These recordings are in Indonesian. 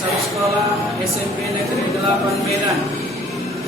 Asal sekolah SMP Negeri 8 Medan.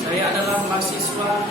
Saya adalah mahasiswa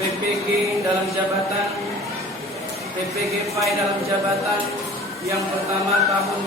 PPG dalam jabatan PPG PAI dalam jabatan yang pertama tahun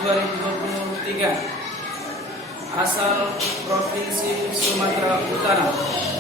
2023. Asal Provinsi Sumatera Utara.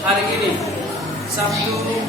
Hari ini Sabtu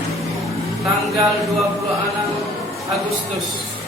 tanggal 26 Agustus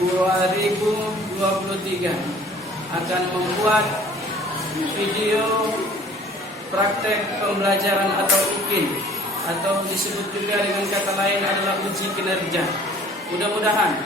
2023 akan membuat video praktek pembelajaran atau UKIN, atau disebut juga dengan kata lain adalah uji kinerja. Mudah-mudahan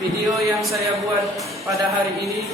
video yang saya buat pada hari ini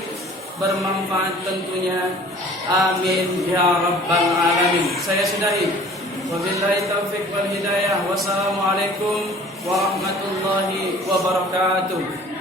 bermanfaat tentunya. Amin ya rabbal alamin. Saya sudahi. Wabillahi taufiq wal hidayah. Wassalamualaikum warahmatullahi wabarakatuh.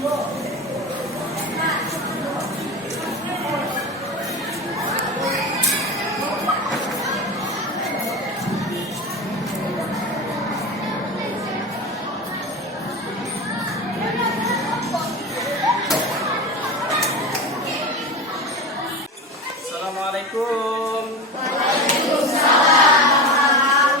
Assalamualaikum. Waalaikumsalam.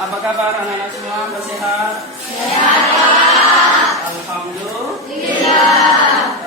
Apa kabar anak-anak semua? Sehat? Sehat, Pak. Alhamdulillah.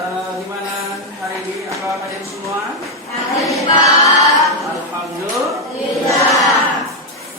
Gimana hari ini? Apa kalian semua? Baik, Pak. Alhamdulillah.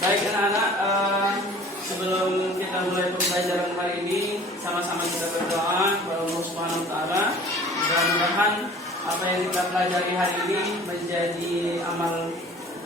Baik anak-anak, sebelum kita mulai pembelajaran hari ini, sama-sama kita berdoa kepada Allah Subhanahu wa taala. Mudah-mudahan apa yang kita pelajari hari ini menjadi amal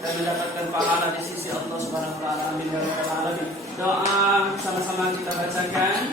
dan mendapatkan pahala di sisi Allah Subhanahu wa taala. Amin ya rabbal alamin. Doa sama-sama kita bacakan,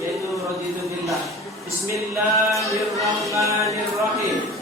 yaitu raditu billah. Bismillahirrahmanirrahim.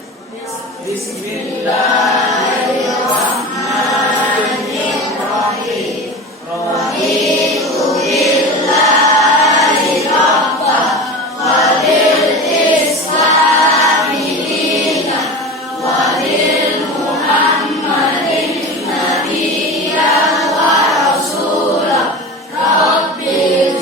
Bismillahirrahmanirrahim. Raditu billahi rabban wa bil islami dinan wa bil muhammadin nabiyyan wa rasulah. Rabbil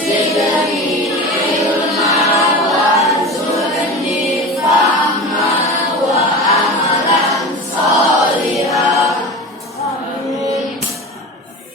zidni ilma warzuqni fahman wa amalan sholihan. Amin.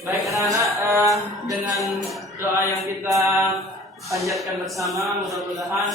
Baik anak-anak, dengan doa yang kita panjatkan bersama, mudah-mudahan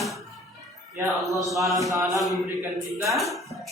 ya Allah Subhanahu wa taala memberikan kita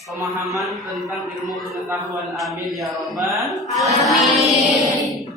pemahaman tentang ilmu pengetahuan. Amin ya rabbal alamin.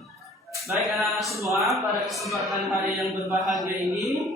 Baik anak-anak semua, pada kesempatan hari yang berbahagia ini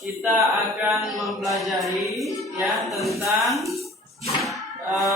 kita akan mempelajari ya tentang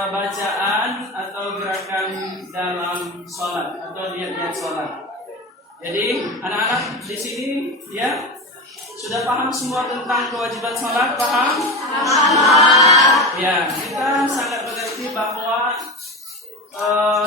bacaan atau gerakan dalam sholat atau niat-niat sholat. Jadi anak-anak di sini ya sudah paham semua tentang kewajiban sholat? Paham? Paham. Ya, kita sangat mengerti bahwa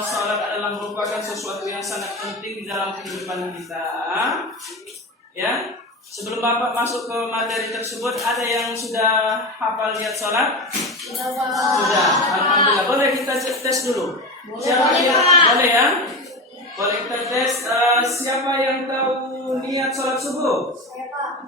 sholat adalah merupakan sesuatu yang sangat penting dalam kehidupan kita. Ya, sebelum Bapak masuk ke materi tersebut, ada yang sudah hafal niat sholat? Sudah. Alhamdulillah. Boleh kita tes dulu? Siapa yang boleh ya? Boleh kita tes. Siapa yang tahu niat sholat subuh?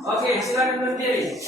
Oke, silakan berdiri.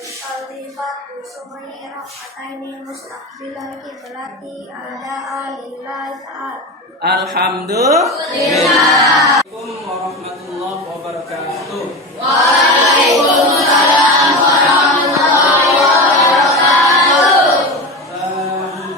Al-Fatihah sumai raka'ataini mustaqbilal qiblati ada lillahi ta'ala. Alhamdulillah. Assalamualaikum warahmatullahi wabarakatuh. Waalaikumsalam warahmatullahi wabarakatuh.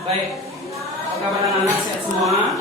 Baik. Apa kabar anak-anak, sehat semua?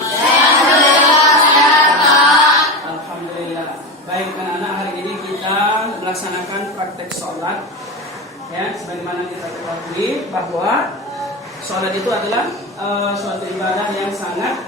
Alhamdulillah. Baik anak-anak, hari ini kita melaksanakan praktek sholat. Ya, sebagaimana kita ketahui bahwa Sholat itu adalah suatu ibadah yang sangat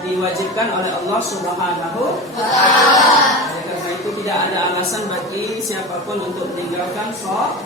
diwajibkan oleh Allah Subhanahu wa Ta'ala. Oleh karena itu tidak ada alasan bagi siapapun untuk meninggalkan sholat.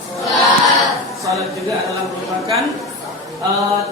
Sholat juga adalah merupakan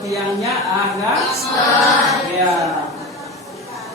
tiangnya agama.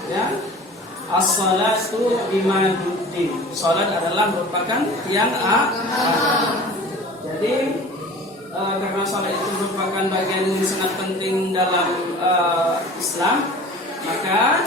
Ya. As-salatu imaduddin. Sholat adalah merupakan tiang agama. Jadi karena sholat itu merupakan bagian yang sangat penting dalam Islam, maka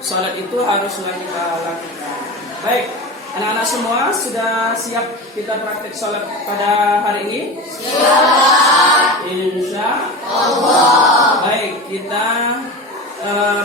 sholat itu haruslah kita lakukan. Baik, anak-anak semua sudah siap kita praktek sholat pada hari ini? Siap. Insya Allah. Baik, kita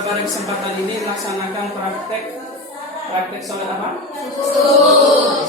pada kesempatan ini laksanakan praktek sholat apa?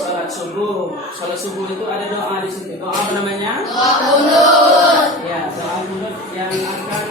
Sholat subuh. Sholat subuh itu ada doa di situ. Doa apa namanya? Doa kunut. Ya, doa kunut yang akan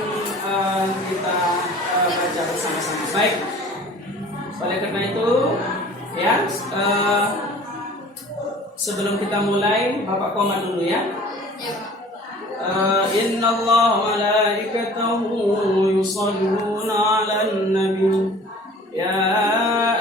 kita baca bersama-sama. Baik. Oleh karena itu, ya, sebelum kita mulai, Bapak koma dulu ya. Inna Allah malaikatahu yusalluna 'alan nabi. Ya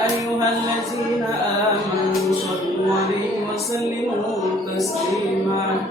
ayyuhallazina amanu sallu 'alaihi wa sallimu taslima.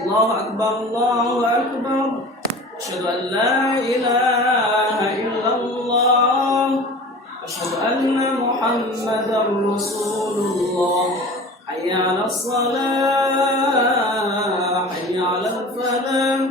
Allahu akbar, Allahu akbar. Asyhadu an la ilaha illallah. Asyhadu anna Muhammadar Rasulullah. Hayya 'alas shalah, hayya 'alal falah.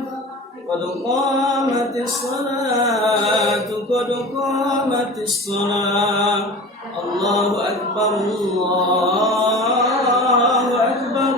Qad qamatis salatu, qad qamatis salat. Allahu akbar, Allahu akbar.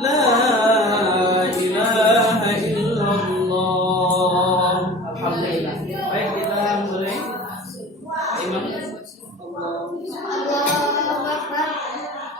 La ilaha illallah. Alhamdulillah. Baik, kita mulai. Imam. Allahu akbar.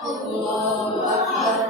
Allahu akbar.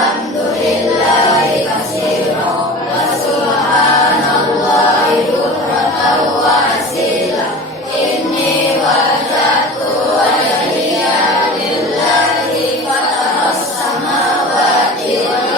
Alhamdulillahi katsiran wa subhanallahi bukratan wa asila. Inni wajjahtu wajhiya lillahi fataras samawati wal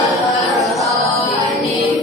ardi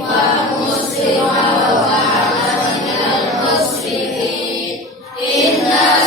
musliman wa ana minal muslimin. Inna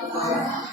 Allahu Akbar.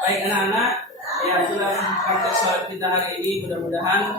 Baik anak-anak, ya itulah praktek sholat kita hari ini. Mudah-mudahan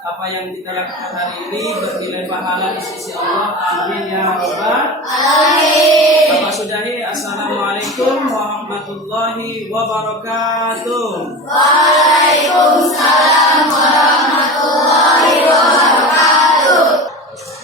apa yang kita lakukan hari ini bernilai pahala di sisi Allah. Amin ya rabbal alamin. Bapak sudahi, assalamualaikum warahmatullahi wabarakatuh. Waalaikumsalam warahmatullahi wabarakatuh.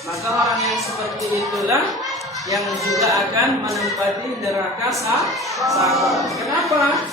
Maka orang yang seperti itulah yang juga akan menempati neraka sahabat. Kenapa?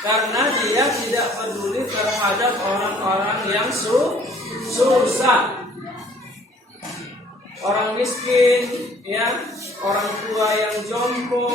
Karena dia tidak peduli terhadap orang-orang yang susah, orang miskin, ya, orang tua yang jompo,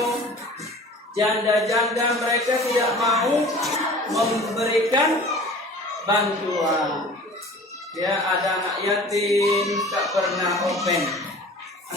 janda-janda, mereka tidak mau memberikan bantuan. Ya, ada anak yatim tak pernah open.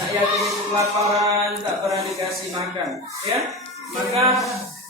Anak yatim itu kelaparan, tak pernah dikasih makan, ya. Maka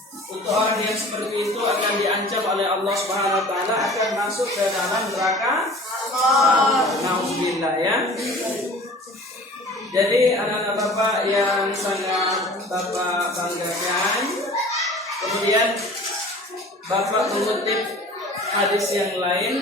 untuk orang yang seperti itu akan diancam oleh Allah Subhanahu wa taala, akan masuk ke dalam neraka. Nauzubillah, ya. Jadi anak-anak Bapak yang sangat Bapak banggakan, kemudian Bapak mengutip hadis yang lain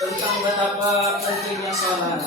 tentang betapa pentingnya salat.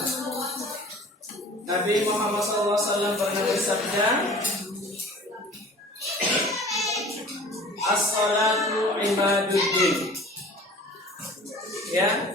Nabi Muhammad SAW pernah bersabda, as-salatu imaduddin. Ya,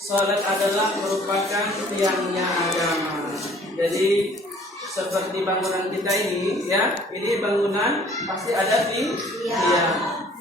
salat adalah merupakan tiangnya agama. Jadi seperti bangunan kita ini, ya, ini bangunan pasti ada tiang.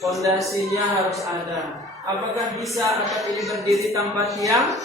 Fondasinya harus ada. Apakah bisa atap ini berdiri tanpa tiang?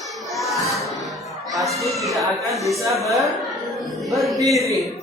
Pasti tidak akan bisa berdiri.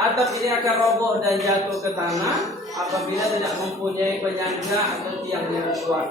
Atap ini akan roboh dan jatuh ke tanah apabila tidak mempunyai penyangga atau tiang yang kuat.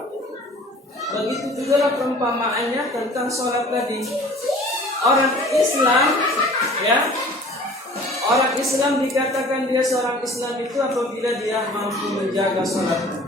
Begitu juga perumpamaannya tentang sholat tadi. Orang Islam, ya, orang Islam dikatakan dia seorang Islam itu apabila dia mampu menjaga sholatnya.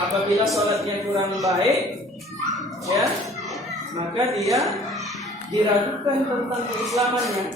Apabila sholatnya kurang baik, ya, maka dia diragukan tentang keislamannya.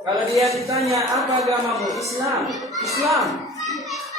Kalau dia ditanya, apa agamamu? Islam.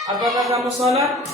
Apakah kamu sholat?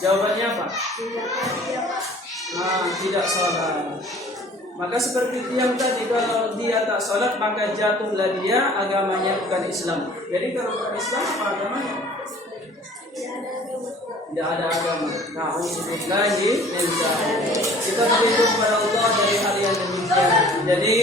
Jawabannya apa? Nah, tidak sholat. Maka seperti yang tadi, kalau dia tak sholat maka jatuhlah dia agamanya bukan Islam. Jadi kalau bukan Islam apa agamanya? Tidak ada agama. Na'udzubillahi min dzalik. Kita berlindung kepada Allah dari hal yang demikian. Jadi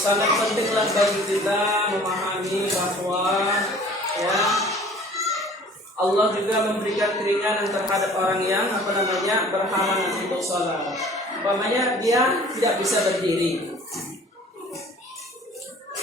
sangat pentinglah bagi kita memahami bahwa ya Allah juga memberikan keringanan terhadap orang yang berhalangan untuk sholat. Umpamanya dia tidak bisa berdiri,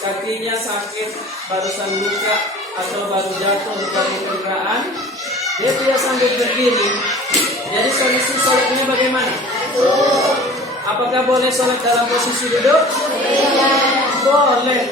kakinya sakit, barusan luka atau baru jatuh dari kendaraan, dia tidak sanggup berdiri. Jadi solusi sholatnya bagaimana? Apakah boleh sholat dalam posisi duduk? Boleh.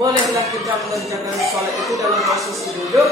Bolehlah kita mengerjakan sholat itu dalam posisi duduk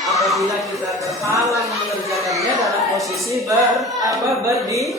apabila kita terhalang mengerjakannya dalam posisi berdiri.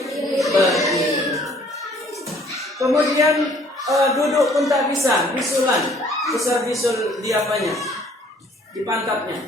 Kemudian duduk pun tak bisa, bisulan, besar bisul di apanya? Di pantatnya.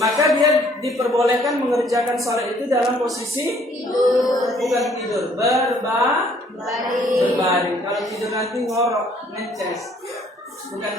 Maka dia diperbolehkan mengerjakan sholat itu dalam posisi bukan tidur, berbaring. Kalau tidur nanti ngorok, ngeces. Bukan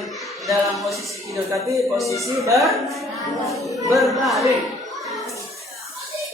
dalam posisi tidur, tapi posisi berbaring.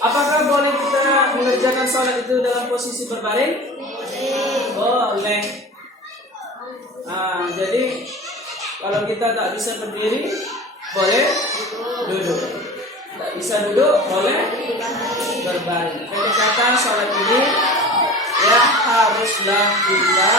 Apakah boleh kita mengerjakan sholat itu dalam posisi berbaring? Boleh. Nah, jadi kalau kita tak bisa berdiri, boleh duduk. Tak bisa duduk, boleh berbaring. Jadi kata sholat ini ya haruslah kita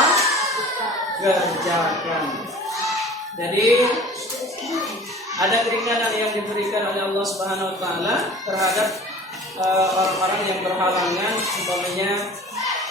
kerjakan. Jadi ada keringanan yang diberikan oleh Allah Subhanahu wa taala terhadap orang-orang yang berhalangan. Umpamanya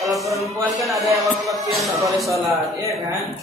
kalau perempuan kan ada yang waktu yang tak boleh sholat, ya kan?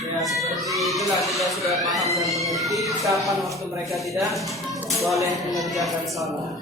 Ya seperti itulah, kita sudah paham dan mengerti kapan waktu mereka tidak boleh mengerjakan sholat.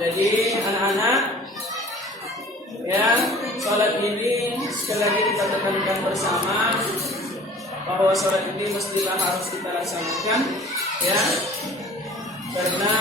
Jadi anak-anak, ya sholat ini sekali lagi kita tekankan bersama bahwa sholat ini mestilah harus kita laksanakan, ya, karena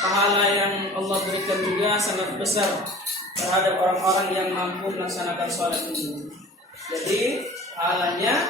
pahala yang Allah berikan juga sangat besar terhadap orang-orang yang mampu melaksanakan sholat ini. Jadi pahalanya,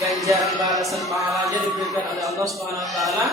ganjaran balasan pahalanya diberikan oleh Allah Subhanahu wa taala.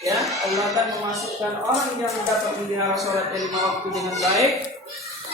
Ya, Allah akan memasukkan orang yang dapat memelihara sholat 5 waktu dengan baik,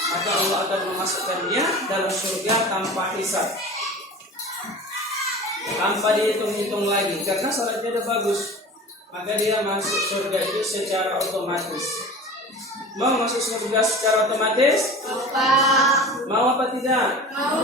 maka Allah akan memasukkannya dalam surga tanpa hisab, tanpa dihitung-hitung lagi, karena sholatnya sudah bagus. Maka dia masuk surga itu secara otomatis. Mau masuk surga secara otomatis? Mau apa tidak? Mau.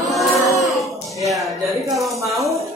Ya, jadi kalau mau,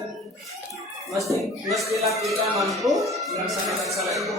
mestilah kita mampu melaksanakan sholat itu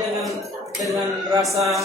dengan rasa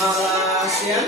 malas, ya.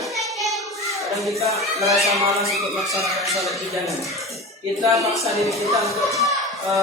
Kadang kita merasa malas untuk melaksanakan sholat itu, jangan. Kita paksa diri kita untuk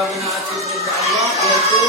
menaati perintah Allah, yaitu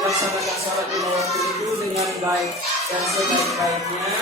melaksanakan sholat 5 waktu itu dengan baik dan sebaik-baiknya,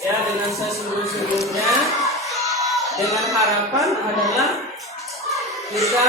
ya, dengan sesungguh-sungguhnya, dengan harapan adalah kita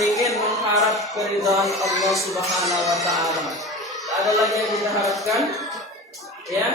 ingin mengharap keridhaan Allah Subhanahu wa taala. Ada lagi yang kita harapkan, ya.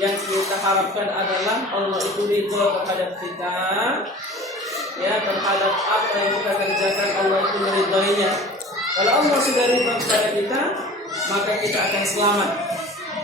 Yang kita harapkan adalah Allah itu ridho terhadap kita, ya, terhadap apa yang kita kerjakan Allah itu meridhoinya. Kalau Allah sudah ridho kepada kita, maka kita akan selamat.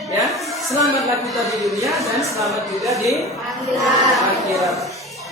Ya, selamatlah kita di dunia dan selamat juga di akhirat.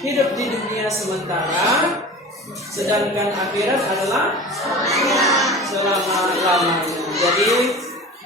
Hidup di dunia sementara, sedangkan akhirat adalah selama-lamanya. Jadi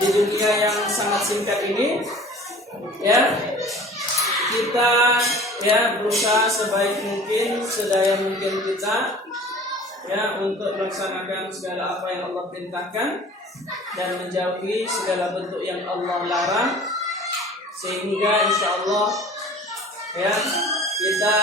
di dunia yang sangat singkat ini, ya, kita ya berusaha sebaik mungkin, sedaya mungkin kita, ya, untuk melaksanakan segala apa yang Allah perintahkan dan menjauhi segala bentuk yang Allah larang, sehingga insya Allah, ya, kita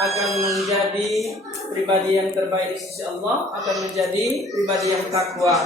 akan menjadi pribadi yang terbaik di sisi Allah, akan menjadi pribadi yang takwa.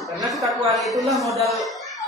Karena ketakwaan itulah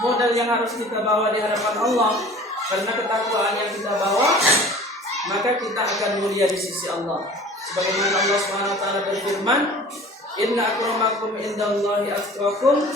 modal yang harus kita bawa di hadapan Allah. Karena ketakwaan yang kita bawa, maka kita akan mulia di sisi Allah. Sebagaimana Allah Subhanahu wa taala berfirman, Inna akramakum indallahi atqakum.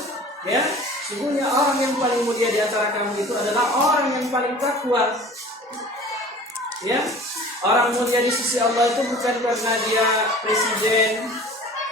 Ya, sungguhnya orang yang paling mulia di antara kamu itu adalah orang yang paling takwa. Ya, orang mulia di sisi Allah itu bukan karena dia presiden,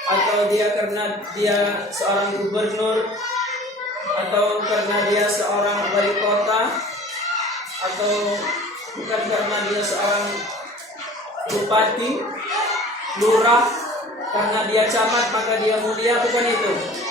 atau dia karena dia seorang gubernur, atau karena dia seorang wali kota, atau bukan karena dia seorang bupati, lurah, karena dia camat maka dia mulia, bukan itu.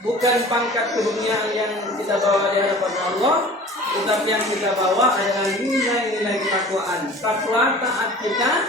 Bukan pangkat keduniaan yang kita bawa di hadapan Allah, tetapi yang kita bawa adalah nilai-nilai ketakwaan. Takwa taat kita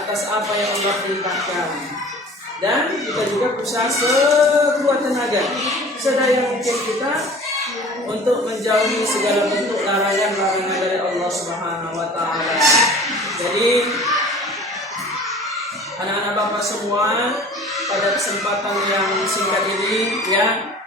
atas apa yang Allah perintahkan. Dan kita juga berusaha sekuat tenaga, sedaya mungkin kita untuk menjauhi segala bentuk larangan-larangan dari Allah Subhanahu wa taala. Jadi anak-anak Bapak semua, pada kesempatan yang singkat ini ya,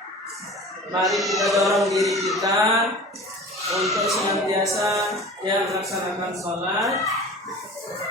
mari kita dorong diri kita untuk senantiasa ya melaksanakan sholat.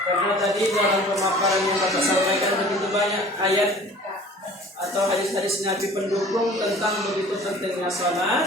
Karena tadi dalam pemaparan yang Bapak sampaikan begitu banyak ayat atau hadis-hadis Nabi pendukung tentang begitu pentingnya sholat.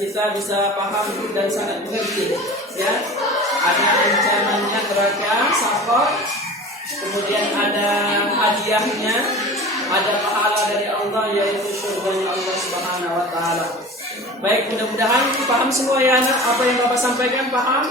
Kita bisa paham dan sangat mengerti ya. Ada ancamannya neraka, safar, kemudian ada hadiahnya, ada pahala dari Allah yaitu surganya Allah Subhanahu wa taala. Baik, mudah-mudahan paham semua ya anak, apa yang Bapak sampaikan paham?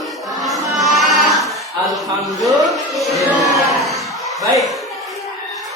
Alhamdulillah. Baik.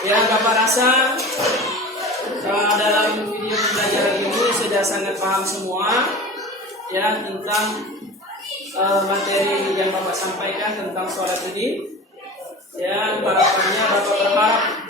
Ya, Bapak rasa dalam video pembelajaran ini sudah sangat paham semua ya tentang materi yang Bapak sampaikan tentang sholat ini. Ya, harapannya Bapak berharap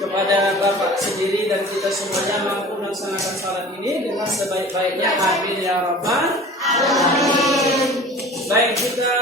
kepada Bapak sendiri dan kita semuanya mampu melaksanakan sholat ini dengan sebaik-baiknya. Amin ya rabbal alamin. Baik, kita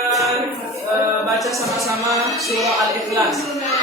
baca sama-sama surah Al-Ikhlas.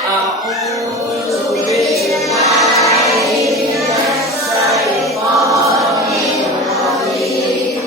A'udzu billahi minasy syaithanir rajim.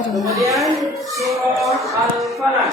Kemudian surah Al-Falaq.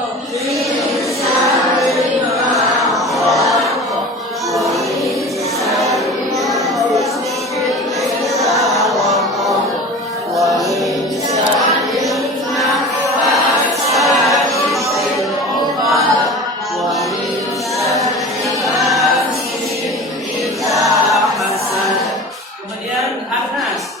Kemudian An-Nas.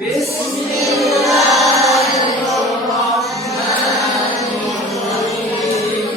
Bismillahirrahmanirrahim.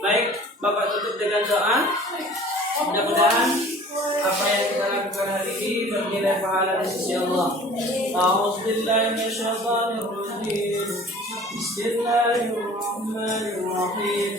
Baik, Bapak tutup dengan doa. Mudah-mudahan apa yang kita lakukan hari ini bernilai pahala di sisi Allah. A'udzubillahi minasyaitonirrajim. Bismillahirrahmanirrahim.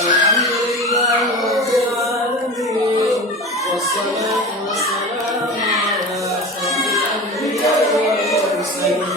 Alhamdulillahirabbil alamin. Wassalatu wassalamu ala asyrofil anbiya'i wal mursalin.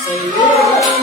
Sayyidina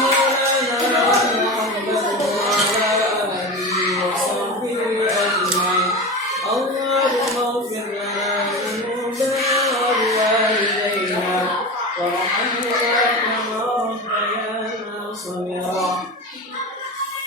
اللهم اغفر لنا ذنوبنا ولوالدينا وارحمنا كما ربيانا صغيرا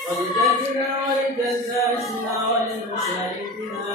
ولجدنا ولجداتنا ولمشايخنا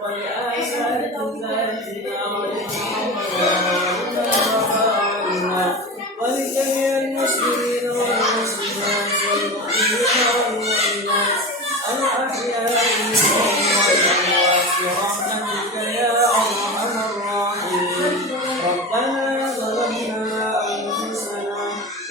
ولأساتذتنا ولجميع المسلمين والمسلمات والإناث الأحياء منهم والأموات برحمتك يا أرحم الراحمين ربنا ظلمنا أنفسنا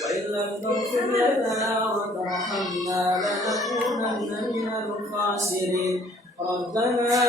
وإن لم تغفر لنا وترحمنا لنكونن من الخاسرين ربنا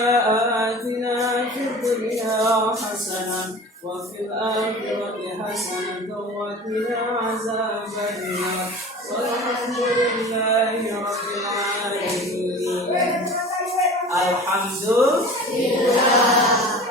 آتنا في الدنيا حسنة وفي الآخرة حسنة وقنا عذاب النار والحمد لله رب العالمين. Alhamdulillah.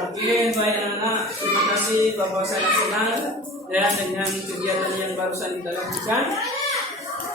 Oke, baik anak-anak, terima kasih Bapak sangat senang ya dengan kegiatan yang barusan kita lakukan.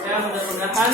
Ya, mudah-mudahan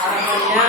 harapannya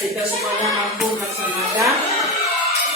kita semuanya mampu melaksanakan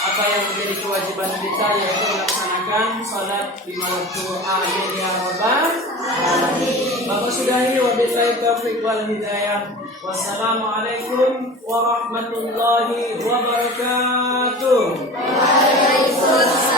apa yang menjadi kewajiban kita, yaitu melaksanakan salat 5 waktu. Amin ya rabbal alamin. Bapak sudahi wabillahi taufiq wal hidayah. Wassalamualaikum warahmatullahi wabarakatuh. Waalaikumsalam.